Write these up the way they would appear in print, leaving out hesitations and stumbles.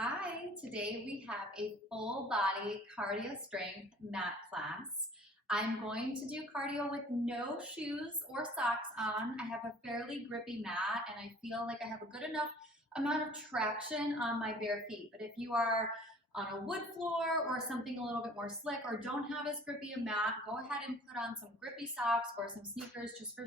Hi, today we have a full body cardio strength mat class. I'm going to do cardio with no shoes or socks on. I have a fairly grippy mat and I feel like I have a good enough amount of traction on my bare feet. But if you are on a wood floor or something a little bit more slick or don't have as grippy a mat, go ahead and put on some grippy socks or some sneakers just for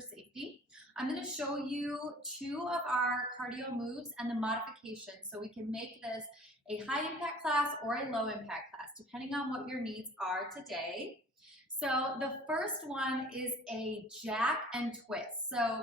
safety. I'm going to show you two of our cardio moves and the modifications so we can make this a high impact class or a low impact class, depending on what your needs are today. So the first one is a jack and twist. So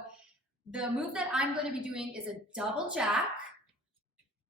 the move that I'm going to be doing is a double jack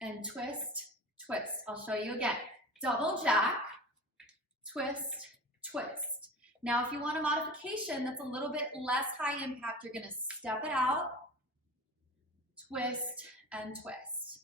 and twist, twist. I'll show you again. Double jack, twist, twist. Now, if you want a modification that's a little bit less high impact, you're going to step it out, twist, and twist.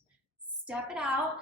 Step it out,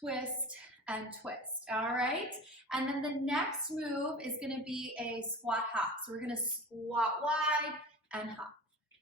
twist, and twist. All right? And then the next move is going to be a squat hop. So we're going to squat wide and hop.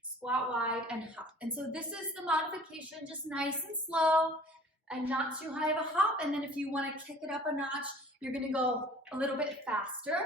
Squat wide and hop. And so this is the modification, just nice and slow and not too high of a hop. And then if you want to kick it up a notch, you're going to go a little bit faster,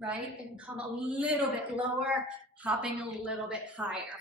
right? And come a little bit lower, hopping a little bit higher.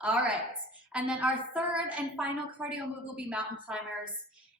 All right. And then our third and final cardio move will be mountain climbers.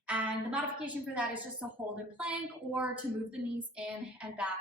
And the modification for that is just to hold in plank or to move the knees in and back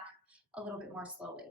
a little bit more slowly.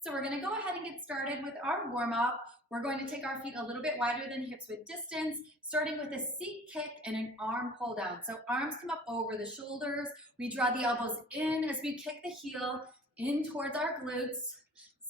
So we're going to go ahead and get started with our warm-up. We're going to take our feet a little bit wider than hips with distance, starting with a seat kick and an arm pull down. So arms come up over the shoulders. We draw the elbows in as we kick the heel in towards our glutes.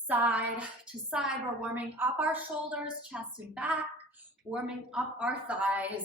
Side to side, we're warming up our shoulders, chest and back, warming up our thighs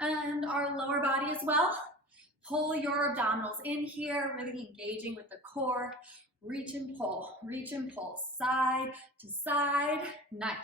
and our lower body as well. Pull your abdominals in here, really engaging with the core. Reach and pull, side to side. Nice.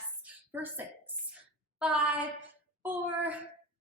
For 6, 5, 4,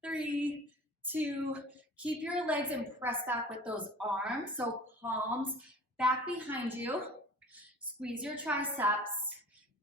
3, 2. Keep your legs and press back with those arms. So palms back behind you. Squeeze your triceps.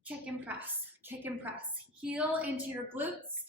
Kick and press, kick and press. Heel into your glutes.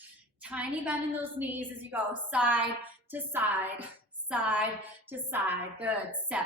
Tiny bend in those knees as you go side to side, side to side. Good. 7,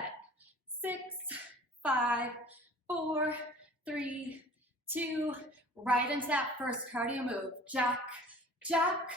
6, 5, 4, 3, 2, right into that first cardio move. Jack, jack,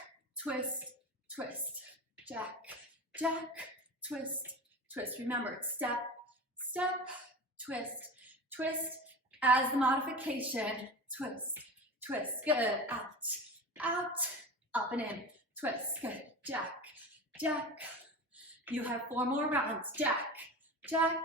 twist, twist. Jack, jack, twist, twist. Remember, it's step, step, twist, twist. As the modification, twist, twist. Good. Out, out, up and in. Twist. Good. Jack, jack. You have 4 more rounds. Jack, jack,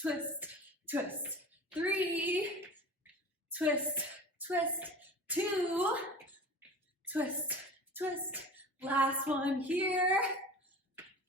twist, twist. 3, twist, twist. 2, twist, twist. Last one here.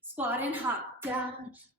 Squat and hop. Down,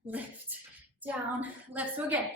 lift, down, lift. So again,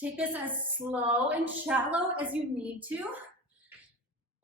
take this as slow and shallow as you need to,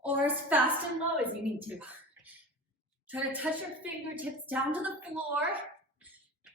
or as fast and low as you need to. Try to touch your fingertips down to the floor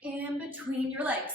in between your legs.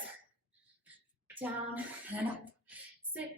Down and up. 6,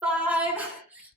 5,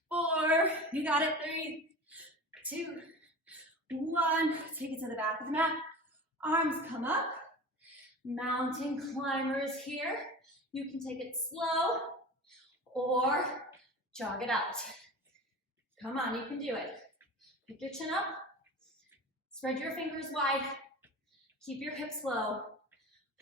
4, you got it. 3, 2, 1. Take it to the back of the mat. Arms come up. Mountain climbers here. You can take it slow or jog it out. Come on, you can do it. Pick your chin up. Spread your fingers wide. Keep your hips low.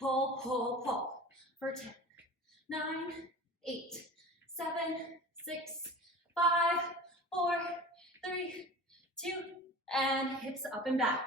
Pull, pull, pull. For 10, 9, 8, 7, 6, 5, 4, 3, 2, and hips up and back.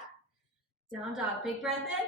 Down dog. Big breath in.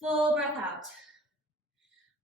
Full breath out.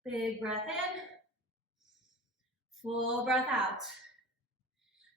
Big breath in. Full breath out.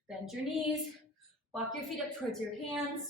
Bend your knees. Walk your feet up towards your hands.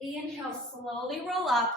Inhale, slowly roll up.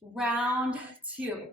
Round 2.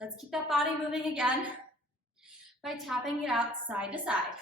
Let's keep that body moving again by tapping it out side to side.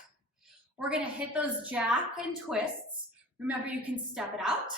We're going to hit those jack and twists. Remember, you can step it out.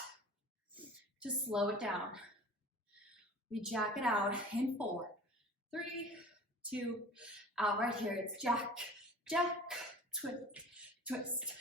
Just slow it down. We jack it out in 4, 3, 2, out right here. It's jack, jack, twist, twist.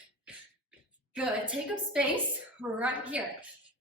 Good. Take up space right here.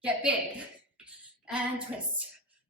Get big. And twist,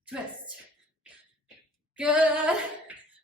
twist. Good.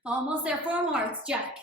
Almost there. 4 more. It's jack,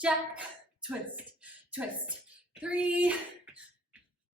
jack, twist, twist. 3.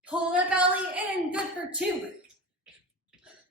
Pull the belly in. Good for 2.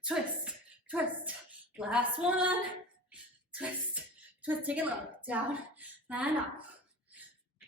Twist, twist. Last one. Twist, twist. Take it low. Down and up.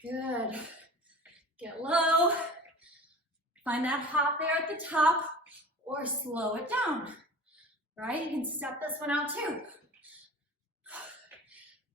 Good. Get low. Find that hop there at the top or slow it down. Right? You can step this one out too.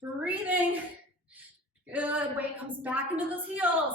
Breathing. Good. Weight comes back into those heels.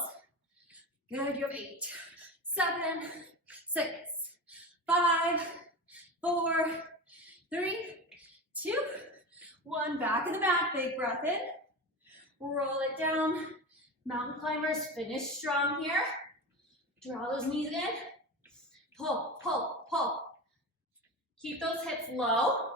Good. You have 8, 7, 6, 5, 4, 3, 2, 1. Back in the mat. Big breath in. Roll it down. Mountain climbers, finish strong here. Draw those knees in. Pull, pull, pull. Keep those hips low.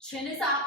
Chin is up.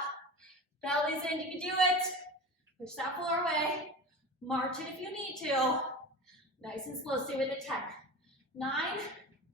Belly's in. You can do it. Push that floor away. March it if you need to. Nice and slow. Stay with it. 10, 9,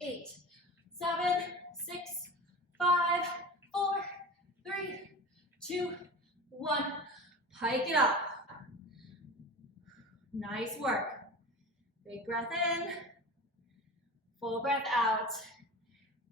8, 7, 6, 5, 4, 3, 2, 1. Pike it up. Nice work. Big breath in. Full breath out.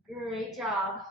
Great job.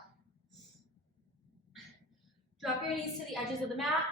Drop your knees to the edges of the mat.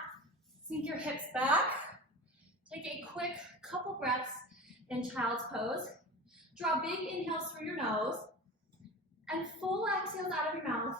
Sink your hips back. Take a quick couple breaths in child's pose. Draw big inhales through your nose and full exhales out of your mouth.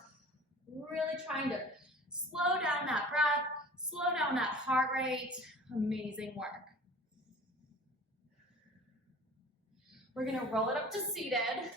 Really trying to slow down that breath, slow down that heart rate. Amazing work. We're gonna roll it up to seated, and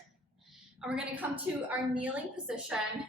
we're gonna come to our kneeling position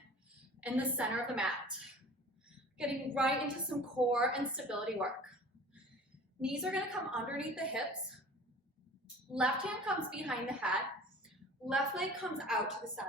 in the center of the mat. Getting right into some core and stability work. Knees are gonna come underneath the hips. Left hand comes behind the head. Left leg comes out to the side.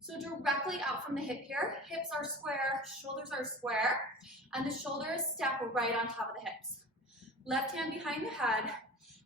So directly out from the hip here. Hips are square, shoulders are square, and the shoulders step right on top of the hips. Left hand behind the head.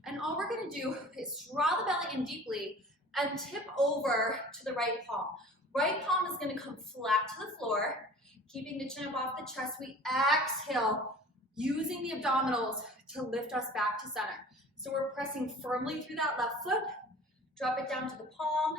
And all we're gonna do is draw the belly in deeply and tip over to the right palm. Right palm is gonna come flat to the floor, keeping the chin up off the chest. We exhale, using the abdominals to lift us back to center. So we're pressing firmly through that left foot, drop it down to the palm,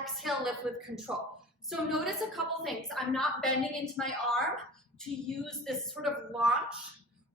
exhale, lift with control. So notice a couple things. I'm not bending into my arm to use this sort of launch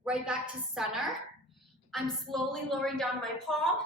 right back to center. I'm slowly lowering down to my palm.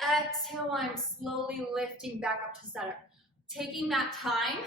Exhale, I'm slowly lifting back up to center. Taking that time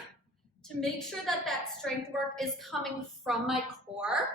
to make sure that that strength work is coming from my core,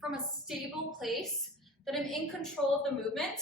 from a stable place, that I'm in control of the movement,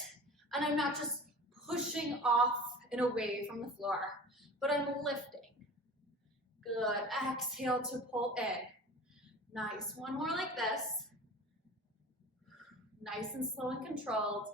and I'm not just pushing off and away from the floor, but I'm lifting. Good. Exhale to pull in. Nice. One more like this. Nice and slow and controlled.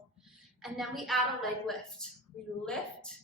And then we add a leg lift. We lift,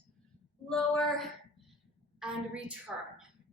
lower, and return.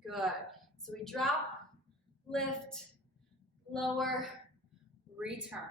Good. So we drop, lift, lower, return.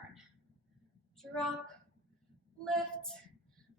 Drop, lift,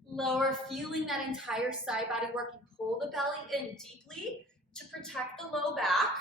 lower, feeling that entire side body work. You pull the belly in deeply to protect the low back.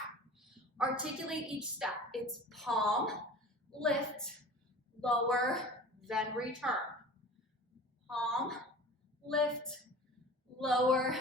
Articulate each step. It's palm, lift, lower, then return. Palm, lift, lower.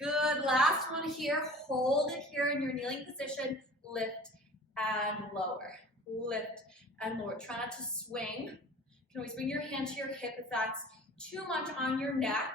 Good. Last one here. Hold it here in your kneeling position. Lift and lower. Lift and lower. Try not to swing. You can always bring your hand to your hip if that's too much on your neck.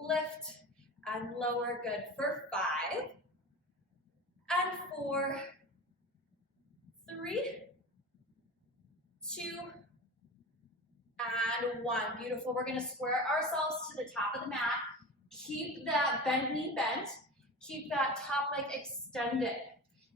Lift and lower. Good. For 5 and 4, 3, 2, and 1. Beautiful. We're going to square ourselves to the top of the mat. Keep that bent knee bent. Keep that top leg extended.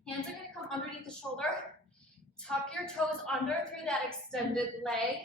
Hands are going to come underneath the shoulder. Tuck your toes under through that extended leg.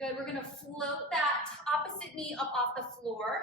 Good. We're going to float that opposite knee up off the floor.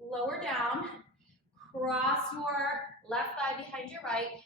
Lower down. Cross your left thigh behind your right.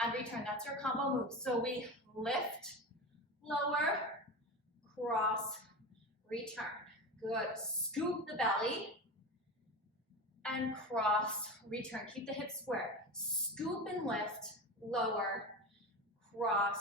And return. That's your combo move. So we lift, lower, cross, return. Good. Scoop the belly. and cross, return. Keep the hips square. Scoop and lift, lower, cross,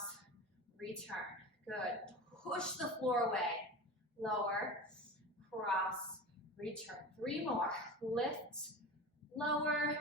return. Good. Push the floor away. Lower, cross, return. 3 more. Lift, lower,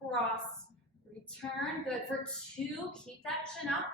cross, return. Good. For 2, keep that chin up.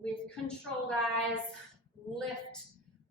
With control, guys. Lift,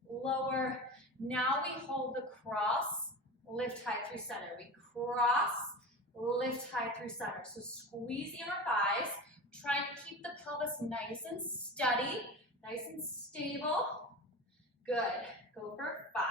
lower. Now we hold the cross, lift high through center. We cross, lift high through center. So squeeze the inner thighs. Try to keep the pelvis nice and steady, nice and stable. Good. Go for 5.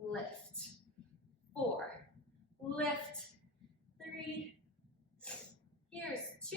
Lift. 4. Lift. 3. Here's 2.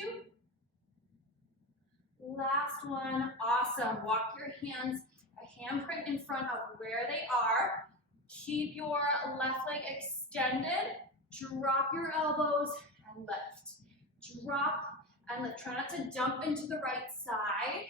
Last one. Awesome. Walk your hands a handprint in front of where they are. Keep your left leg extended. Drop your elbows and lift. Drop and lift. Try not to dump into the right side.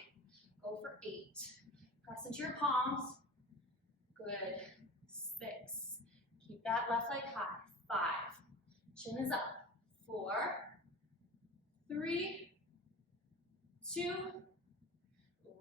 Go for 8. Press into your palms. Good. 6. Keep that left leg high. 5. Chin is up. 4. 3. 2.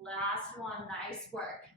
Last one. Nice work.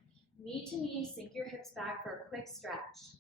Knee to knee, sink your hips back for a quick stretch.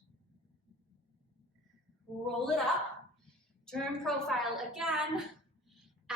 Roll it up. Turn profile again.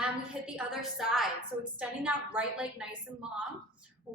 And we hit the other side. So extending that right leg nice and long.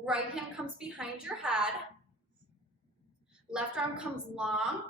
Right hand comes behind your head. Left arm comes long.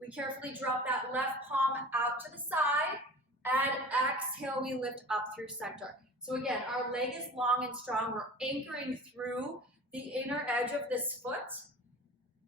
We carefully drop that left palm out to the side. And exhale, we lift up through center. So again, our leg is long and strong. We're anchoring through the inner edge of this foot,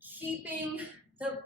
keeping the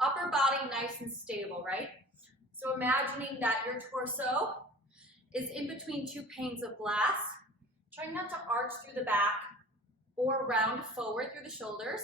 upper body nice and stable, right? So imagining that your torso is in between 2 panes of glass. Trying not to arch through the back or round forward through the shoulders.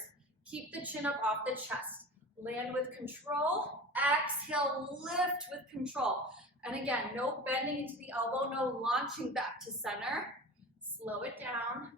Keep the chin up off the chest. Land with control. Exhale, lift with control. And again, no bending into the elbow, no launching back to center. Slow it down.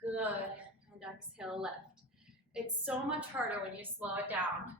Good. And exhale, lift. It's so much harder when you slow it down.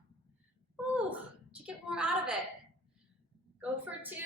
Ooh, to get more out of it. Go for 2.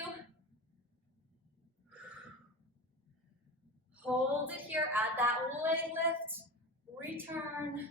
Hold it here. Add that leg lift. Return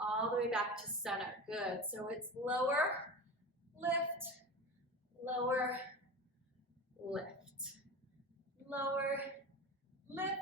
all the way back to center. Good. So it's lower, lift, lower, lift, lower, lift.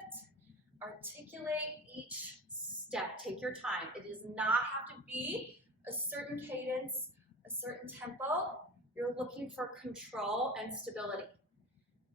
Articulate each step. Take your time. It does not have to be a certain cadence, a certain tempo. You're looking for control and stability.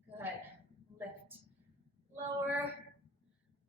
Good. Lift, lower,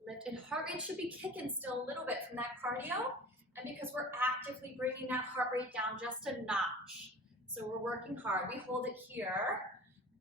lift. And heart rate should be kicking still a little bit from that cardio. And because we're actively bringing that heart rate down just a notch. So we're working hard. We hold it here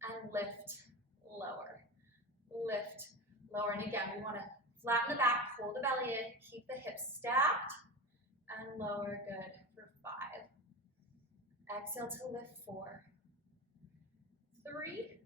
and lift, lower, lift, lower. And again, we want to flatten the back, hold the belly in, keep the hips stacked, and lower. Good for 5. Exhale to lift. 4, 3,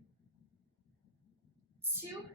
2.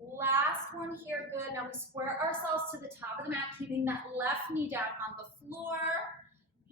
Last one here. Good. Now we square ourselves to the top of the mat, keeping that left knee down on the floor.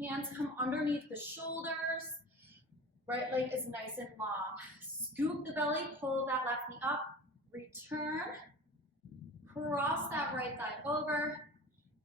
Hands come underneath the shoulders. Right leg is nice and long. Scoop the belly, pull that left knee up, return. Cross that right thigh over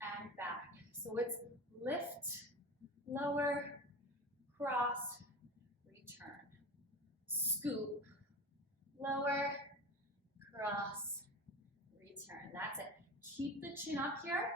and back. So it's lift, lower, cross, return. Scoop, lower, cross, return. That's it. Keep the chin up here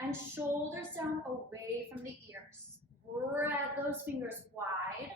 and shoulders down away from the ears. Spread those fingers wide.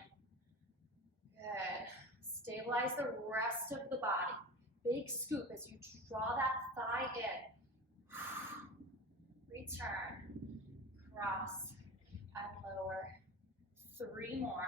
Good. Stabilize the rest of the body. Big scoop as you draw that thigh in. Return. Cross and lower. 3 more.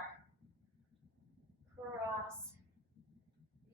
Cross.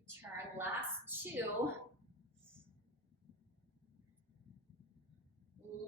Return. Last 2.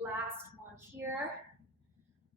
Last one here.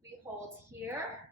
We hold here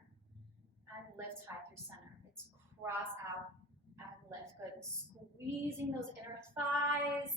and lift high through center. It's cross out and lift. Good. Squeezing those inner thighs.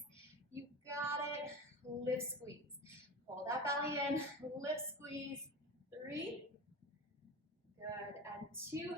You got it. Lift, squeeze. Hold that belly in. Lift, squeeze. 3. Good. And 2.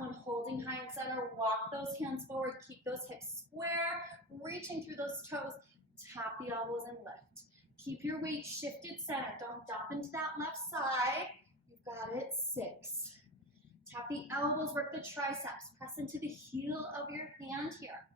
one, holding high and center. Walk those hands forward. Keep those hips square. Reaching through those toes. Tap the elbows and lift. Keep your weight shifted center. Don't dump into that left side. You've got it. 6. Tap the elbows, work the triceps. Press into the heel of your hand here.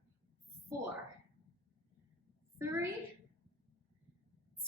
4, 3,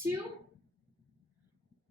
2,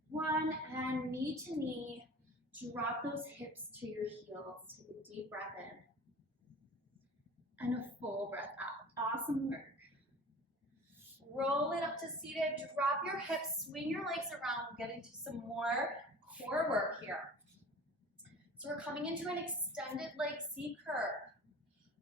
1, and knee to knee. Drop those hips to your heels. Take a deep breath in and a full breath out. Awesome work. Roll it up to seated. Drop your hips, swing your legs around. We'll get into some more core work here. So we're coming into an extended leg C curve.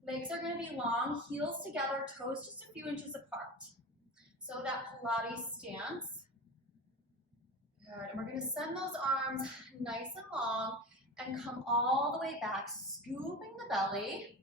Legs are going to be long, heels together, toes just a few inches apart. So that Pilates stance. Good. And we're going to send those arms nice and long and come all the way back, scooping the belly.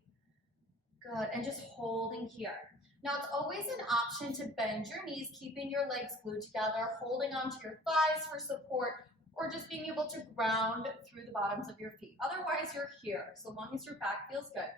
Good. And just holding here. Now it's always an option to bend your knees, keeping your legs glued together, holding onto your thighs for support, or just being able to ground through the bottoms of your feet. Otherwise, you're here, so long as your back feels good.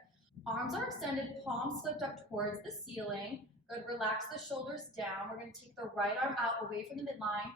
Arms are extended, palms flipped up towards the ceiling. Good, relax the shoulders down. We're gonna take the right arm out away from the midline.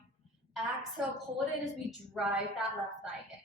Exhale, pull it in as we drive that left thigh in.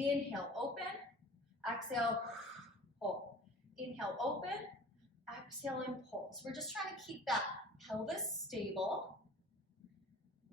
Inhale, open. Exhale, pull. Inhale, open. Exhale and pull. So we're just trying to keep that pelvis stable.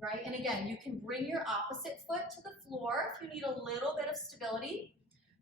Right, and again, you can bring your opposite foot to the floor if you need a little bit of stability.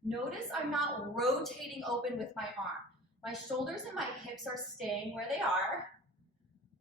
Notice I'm not rotating open with my arm. My shoulders and my hips are staying where they are,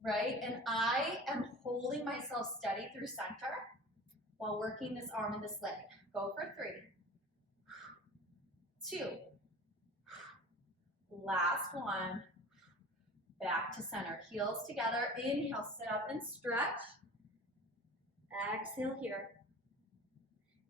right? And I am holding myself steady through center while working this arm and this leg. Go for 3, 2, last one, back to center. Heels together, inhale, sit up and stretch. Exhale here.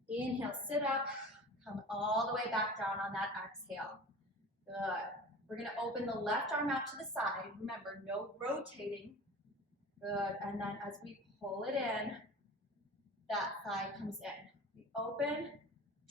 Inhale, sit up. Come all the way back down on that exhale. Good. We're going to open the left arm out to the side. Remember, no rotating. Good. And then as we pull it in, that thigh comes in. We open,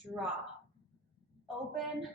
drop. Open,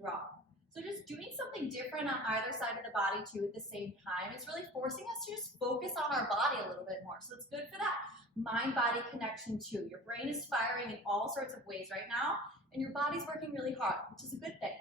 drop. So just doing something different on either side of the body too at the same time. It's really forcing us to just focus on our body a little bit more. So it's good for that mind-body connection too. Your brain is firing in all sorts of ways right now, and your body's working really hard, which is a good thing.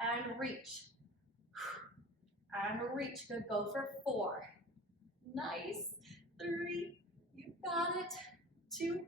And reach. And reach. Good. Go for 4. Nice. 3. You got it. 2.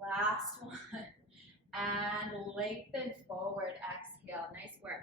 Last one. And lengthen forward. Exhale. Nice work.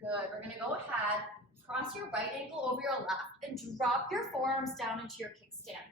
Good. We're going to go ahead. Cross your right ankle over your left and drop your forearms down into your kickstand.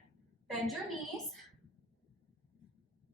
Bend your knees.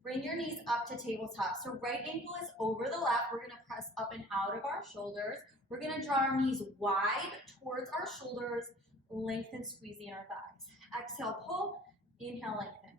Bring your knees up to tabletop. So right ankle is over the left. We're going to press up and out of our shoulders. We're going to draw our knees wide towards our shoulders. Lengthen, squeeze the inner thighs. Exhale, pull. Inhale, lengthen.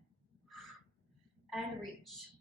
And reach.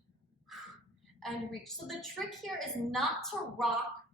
And reach. So the trick here is not to rock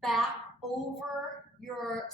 back over your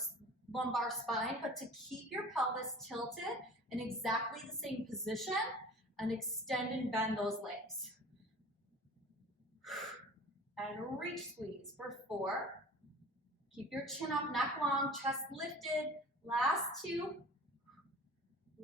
lumbar spine, but to keep your pelvis tilted in exactly the same position and extend and bend those legs. And reach, squeeze for 4. Keep your chin up, neck long, chest lifted. Last 2.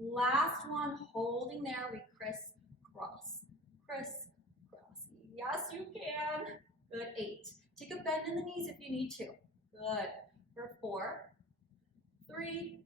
Last one, holding there. We crisscross, crisscross. Yes, you can. Good. 8. Take a bend in the knees if you need to. Good. For 4, 3,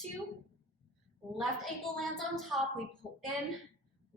2. Left ankle lands on top. We pull in,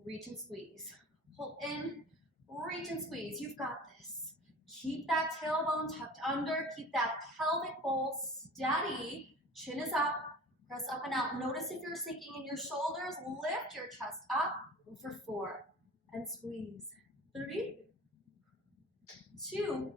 reach and squeeze. Pull in, reach and squeeze. You've got this. Keep that tailbone tucked under. Keep that pelvic bowl steady. Chin is up. Press up and out. Notice if you're sinking in your shoulders. Lift your chest up. Go for 4 and squeeze. 3, 2.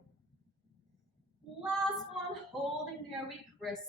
Last one. Holding there. We criss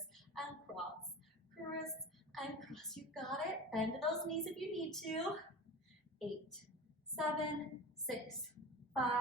and cross. Criss and cross. You got it. Bend to those knees if you need to. 8, 7, 6, 5,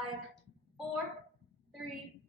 4, 3,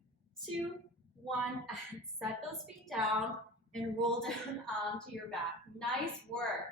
2, 1. And set those feet down and roll down onto your back. Nice work.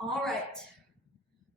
All right.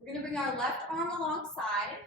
We're We're gonna bring our left arm alongside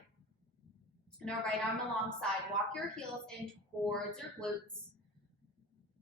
and our right arm alongside. Walk your heels in towards your glutes.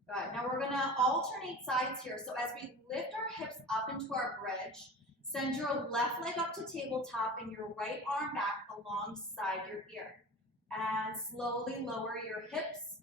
Good. Now we're gonna alternate sides here. So as we lift our hips up into our bridge, send your left leg up to tabletop and your right arm back alongside your ear. And slowly lower your hips,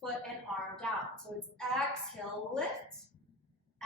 foot and arm down. So it's exhale, lift,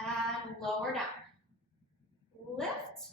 and lower down. Lift,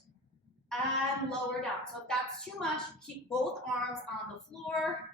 and lower down. So if that's too much, keep both arms on the floor,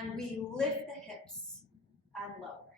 and we lift the hips and lower.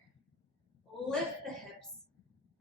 Lift the hips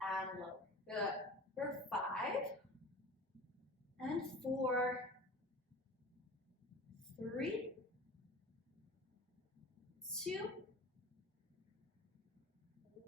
and lower. Good. For 5 and 4, 3, 2,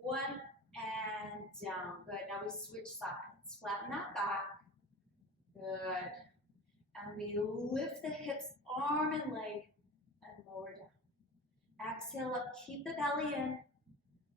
1, and down. Good. Now we switch sides. Flatten that back. Good. And we lift the hips, arm and leg, and lower down. Exhale up. Keep the belly in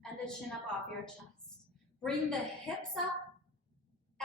and the chin up off your chest. Bring the hips up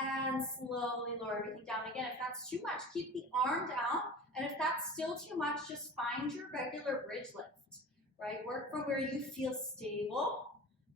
and slowly lower everything down. Again, if that's too much, keep the arm down. And if that's still too much, just find your regular bridge lift, right? Work from where you feel stable.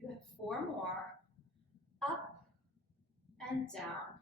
You have 4 more. Up and down.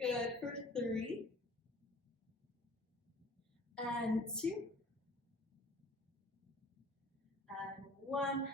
Good. For 3 and 2 and 1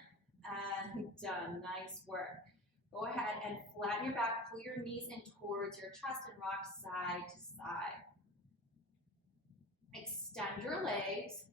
and done. Nice work. Go ahead and flatten your back, pull your knees in towards your chest and rock side to side. Extend your legs.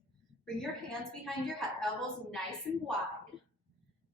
Bring your hands behind your head, elbows nice and wide.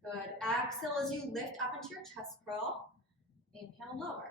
Good. Exhale as you lift up into your chest curl. Inhale, lower.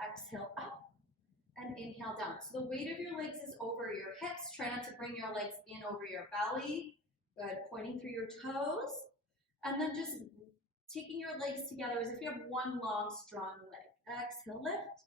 Exhale, up. And inhale, down. So the weight of your legs is over your hips. Try not to bring your legs in over your belly. Good. Pointing through your toes. And then just taking your legs together as if you have one long, strong leg. Exhale, lift,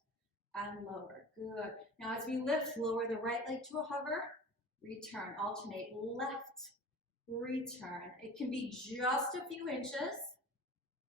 and lower. Good. Now as we lift, lower the right leg to a hover. Return. Alternate. Left, return. It can be just a few inches.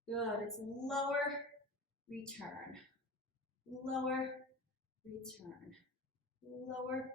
Good. It's lower, return. Lower, return. Lower,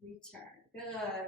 return. Good.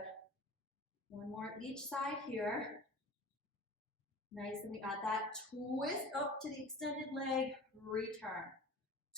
One more each side here. Nice, and we add that twist up to the extended leg, return.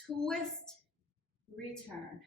Twist, return.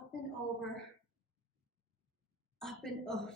Up and over, up and over.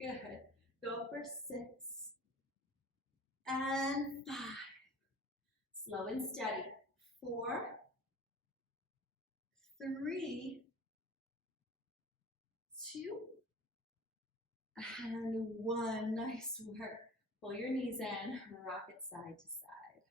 Good. Go for 6 and 5. Slow and steady. 4, 3, 2, and 1. Nice work. Pull your knees in, rock it side to side.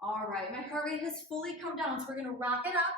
All right, my heart rate has fully come down, so we're gonna rock it up,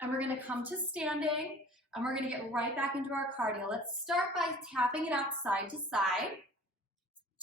and we're gonna come to standing, and we're gonna get right back into our cardio. Let's start by tapping it out side to side.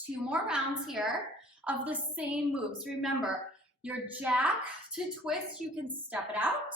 2 more rounds here of the same moves. Remember, your jack to twist, you can step it out.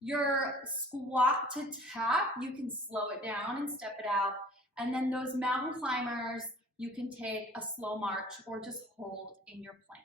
Your squat to tap, you can slow it down and step it out. And then those mountain climbers, you can take a slow march or just hold in your plank.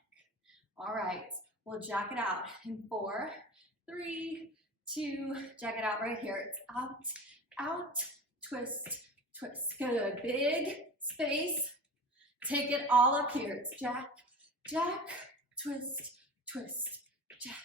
All right, we'll jack it out in 4, 3, 2, jack it out right here. It's out, out, twist, twist. Good, big space. Take it all up here. It's jack, jack, twist, twist, jack,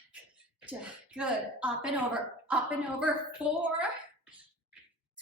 jack. Good, up and over. 4,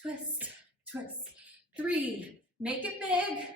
twist, twist. 3, make it big.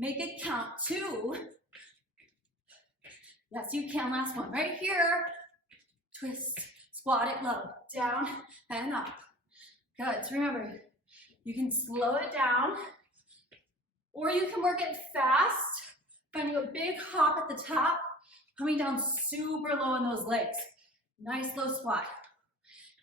Make it count. 2. Yes, you can. Last one right here. Twist, squat it low, down and up. Good. So remember, you can slow it down or you can work it fast. Finding a big hop at the top, coming down super low in those legs. Nice low squat.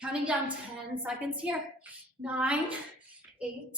Counting down 10 seconds here. 9, 8,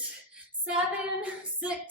7, 6,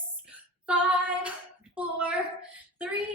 5, 4, 3,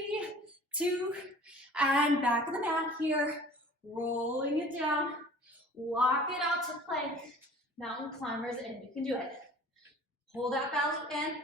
2, and back of the mat here. Rolling it down. Walk it out to plank. Mountain climbers in. You can do it. Hold that belly in.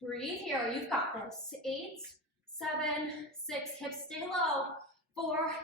Breathe here. You've got this. 8, 7, 6. Hips stay low. 4,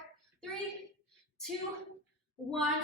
3, 2, 1.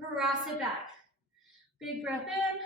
Press it back. Big breath in,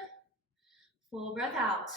full breath out.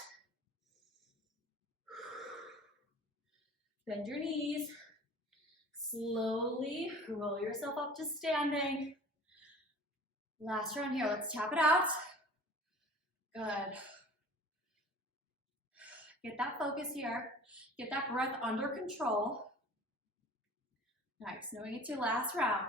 Bend your knees. Slowly roll yourself up to standing. Last round here, let's tap it out. Good. Get that focus here. Get that breath under control. Nice, knowing it's your last round.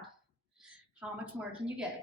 How much more can you give?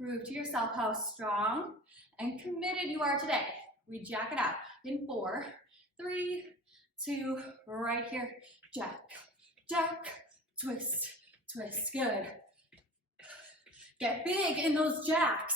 Prove to yourself how strong and committed you are today. We jack it out in 4, 3, 2, right here. Jack, jack, twist, twist. Good. Get big in those jacks.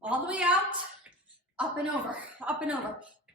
All the way out, up and over,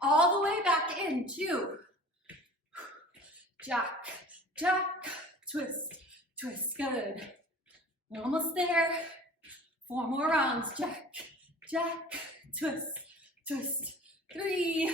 all the way back in. 2. Jack, jack, twist, twist. Good. We're almost there. 4 more rounds. Jack, jack, twist, twist. 3,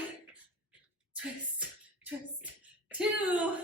twist, twist. 2,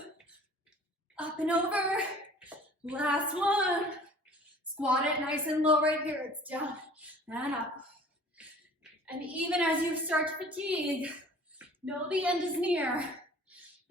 up and over. Last one. Squat it nice and low right here. It's down and up. And even as you start to fatigue, know the end is near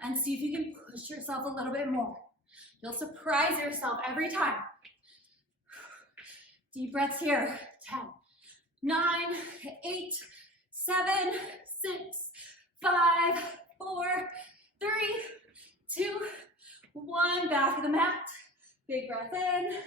and see if you can push yourself a little bit more. You'll surprise yourself every time. Deep breaths here. 10, 9, 8, 7, 6, 5, 4, 3, 2, 1. Back of the mat. Big breath in.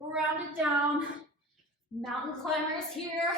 Round it down. Mountain climbers here.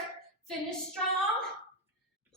Finish strong.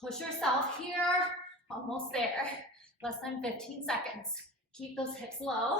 Push yourself here. Almost there. Less than 15 seconds. Keep those hips low.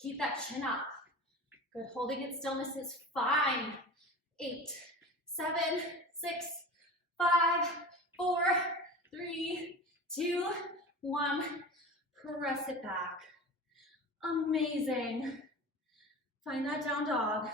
Keep that chin up. Good. Holding in stillness is fine. 8, 7, 6, 5, 4, 3, 2, 1. Press it back. Amazing. Find that down dog.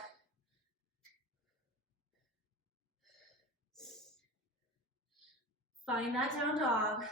Find that down dog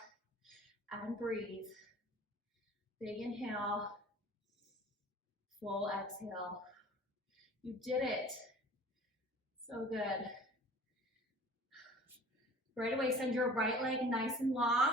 and breathe. Big inhale, full exhale. You did it. So good. Right away, send your right leg nice and long.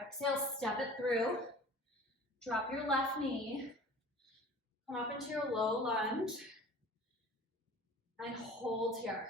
Exhale, step it through. Drop your left knee. Come up into your low lunge. And hold here.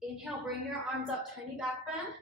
Inhale, bring your arms up, tiny back bend.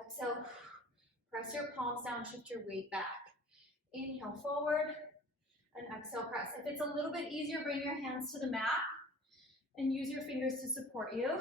Exhale, press your palms down, shift your weight back. Inhale, forward, and exhale, press. If it's a little bit easier, bring your hands to the mat and use your fingers to support you.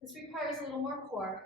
This requires a little more core.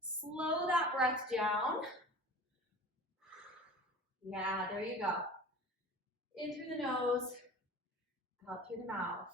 Slow that breath down. Yeah, there you go. In through the nose, out through the mouth.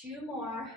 2 more.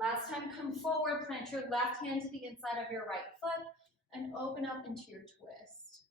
Last time, come forward, plant your left hand to the inside of your right foot and open up into your twist.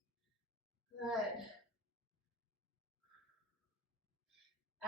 Good.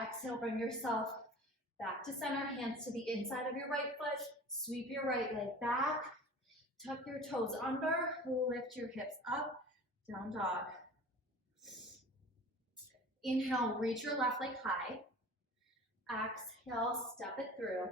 Exhale, bring yourself back to center, hands to the inside of your right foot. Sweep your right leg back. Tuck your toes under, lift your hips up, down dog. Inhale, reach your left leg high. Exhale, step it through.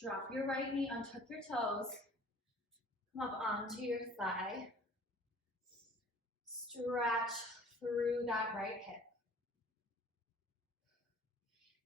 Drop your right knee, untuck your toes. Come up onto your thigh. Stretch through that right hip.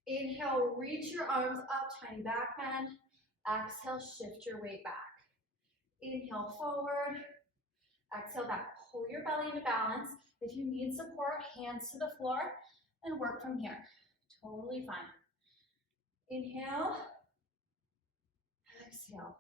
Inhale, reach your arms up, tiny back bend. Exhale, shift your weight back. Inhale, forward. Exhale, back. Pull your belly into balance. If you need support, hands to the floor and work from here. Totally fine. Inhale. Exhale.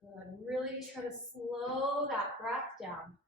Good. Really try to slow that breath down.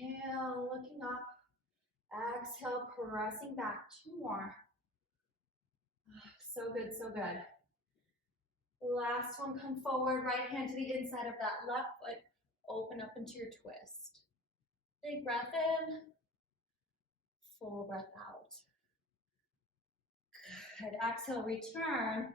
Inhale, looking up. Exhale, pressing back. 2 more. So good, so good. Last one, come forward, right hand to the inside of that left foot. Open up into your twist. Big breath in, full breath out. Good. Exhale, return.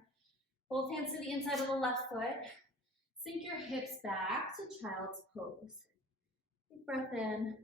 Both hands to the inside of the left foot. Sink your hips back to child's pose. Big breath in.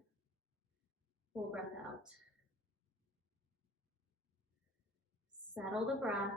Full breath out. Settle the breath.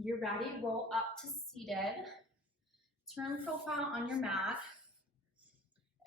You're ready, roll up to seated. Turn profile on your mat.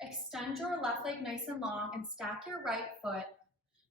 Extend your left leg nice and long and stack your right foot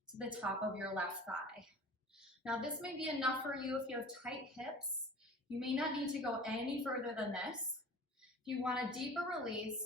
to the top of your left thigh. Now this may be enough for you if you have tight hips. You may not need to go any further than this. If you want a deeper release,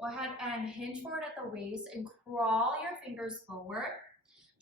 go ahead and hinge forward at the waist and crawl your fingers forward.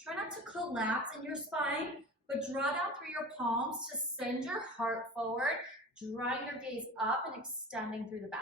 Try not to collapse in your spine, but draw down through your palms to send your heart forward, drawing your gaze up and extending through the back.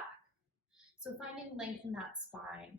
So finding length in that spine.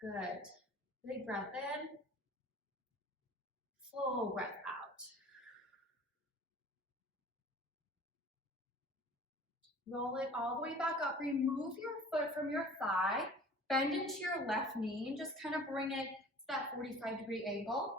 Good. Big breath in. Full breath out. Roll it all the way back up. Remove your foot from your thigh. Bend into your left knee and just kind of bring it to that 45-degree angle.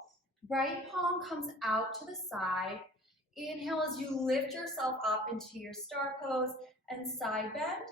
Right palm comes out to the side. Inhale as you lift yourself up into your star pose and side bend.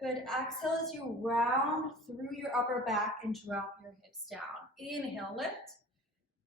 Good. Exhale as you round through your upper back and drop your hips down. Inhale, lift,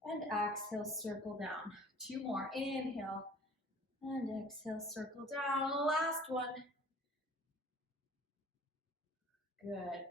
and exhale, circle down. 2 more. Inhale, and exhale, circle down. Last one. Good.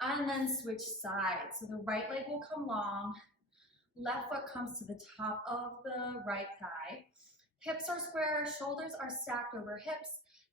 And then switch sides. So the right leg will come long. Left foot comes to the top of the right thigh. Hips are square, shoulders are stacked over hips.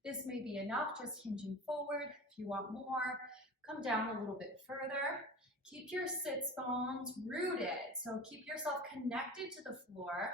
This may be enough, just hinging forward. If you want more, come down a little bit further. Keep your sits bones rooted, so keep yourself connected to the floor.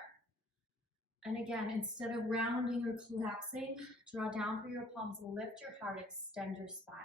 And again, instead of rounding or collapsing, draw down through your palms, lift your heart, extend your spine.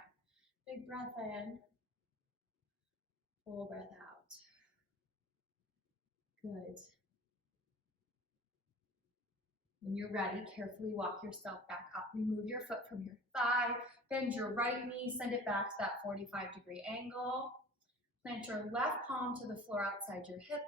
Big breath in, full breath out. Good. When you're ready, carefully walk yourself back up. Remove your foot from your thigh, bend your right knee, send it back to that 45-degree angle. Plant your left palm to the floor outside your hip.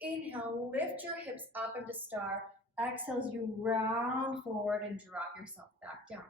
Inhale, lift your hips up into star. Exhale as you round forward and drop yourself back down.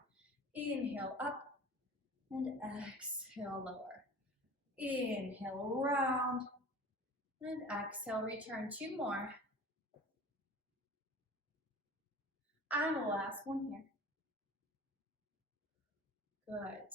Inhale up and exhale lower. Inhale, round and exhale, return. 2 more. And the last one here. Good.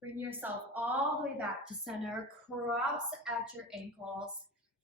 Bring yourself all the way back to center, cross at your ankles,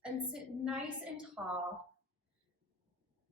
and sit nice and tall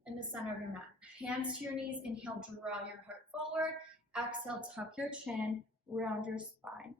in the center of your mat. Hands to your knees, inhale, draw your heart forward. Exhale, tuck your chin, round your spine.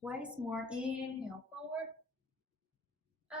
Twice more, inhale forward,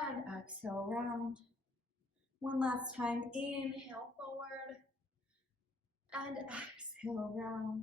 and exhale, round. One last time, inhale forward, and exhale, round.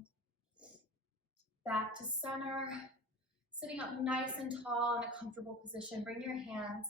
Back to center, sitting up nice and tall in a comfortable position. Bring your hands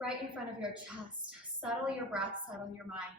right in front of your chest. Settle your breath, settle your mind.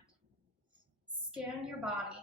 Scan your body.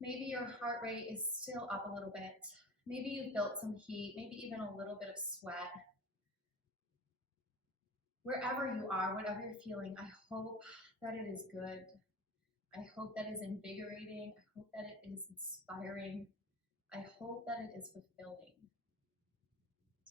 Maybe your heart rate is still up a little bit. Maybe you've built some heat, maybe even a little bit of sweat. Wherever you are, whatever you're feeling, I hope that it is good. I hope that it is invigorating. I hope that it is inspiring. I hope that it is fulfilling.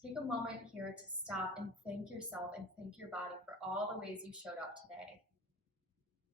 Take a moment here to stop and thank yourself and thank your body for all the ways you showed up today.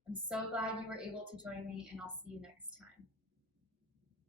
I'm so glad you were able to join me, and I'll see you next time.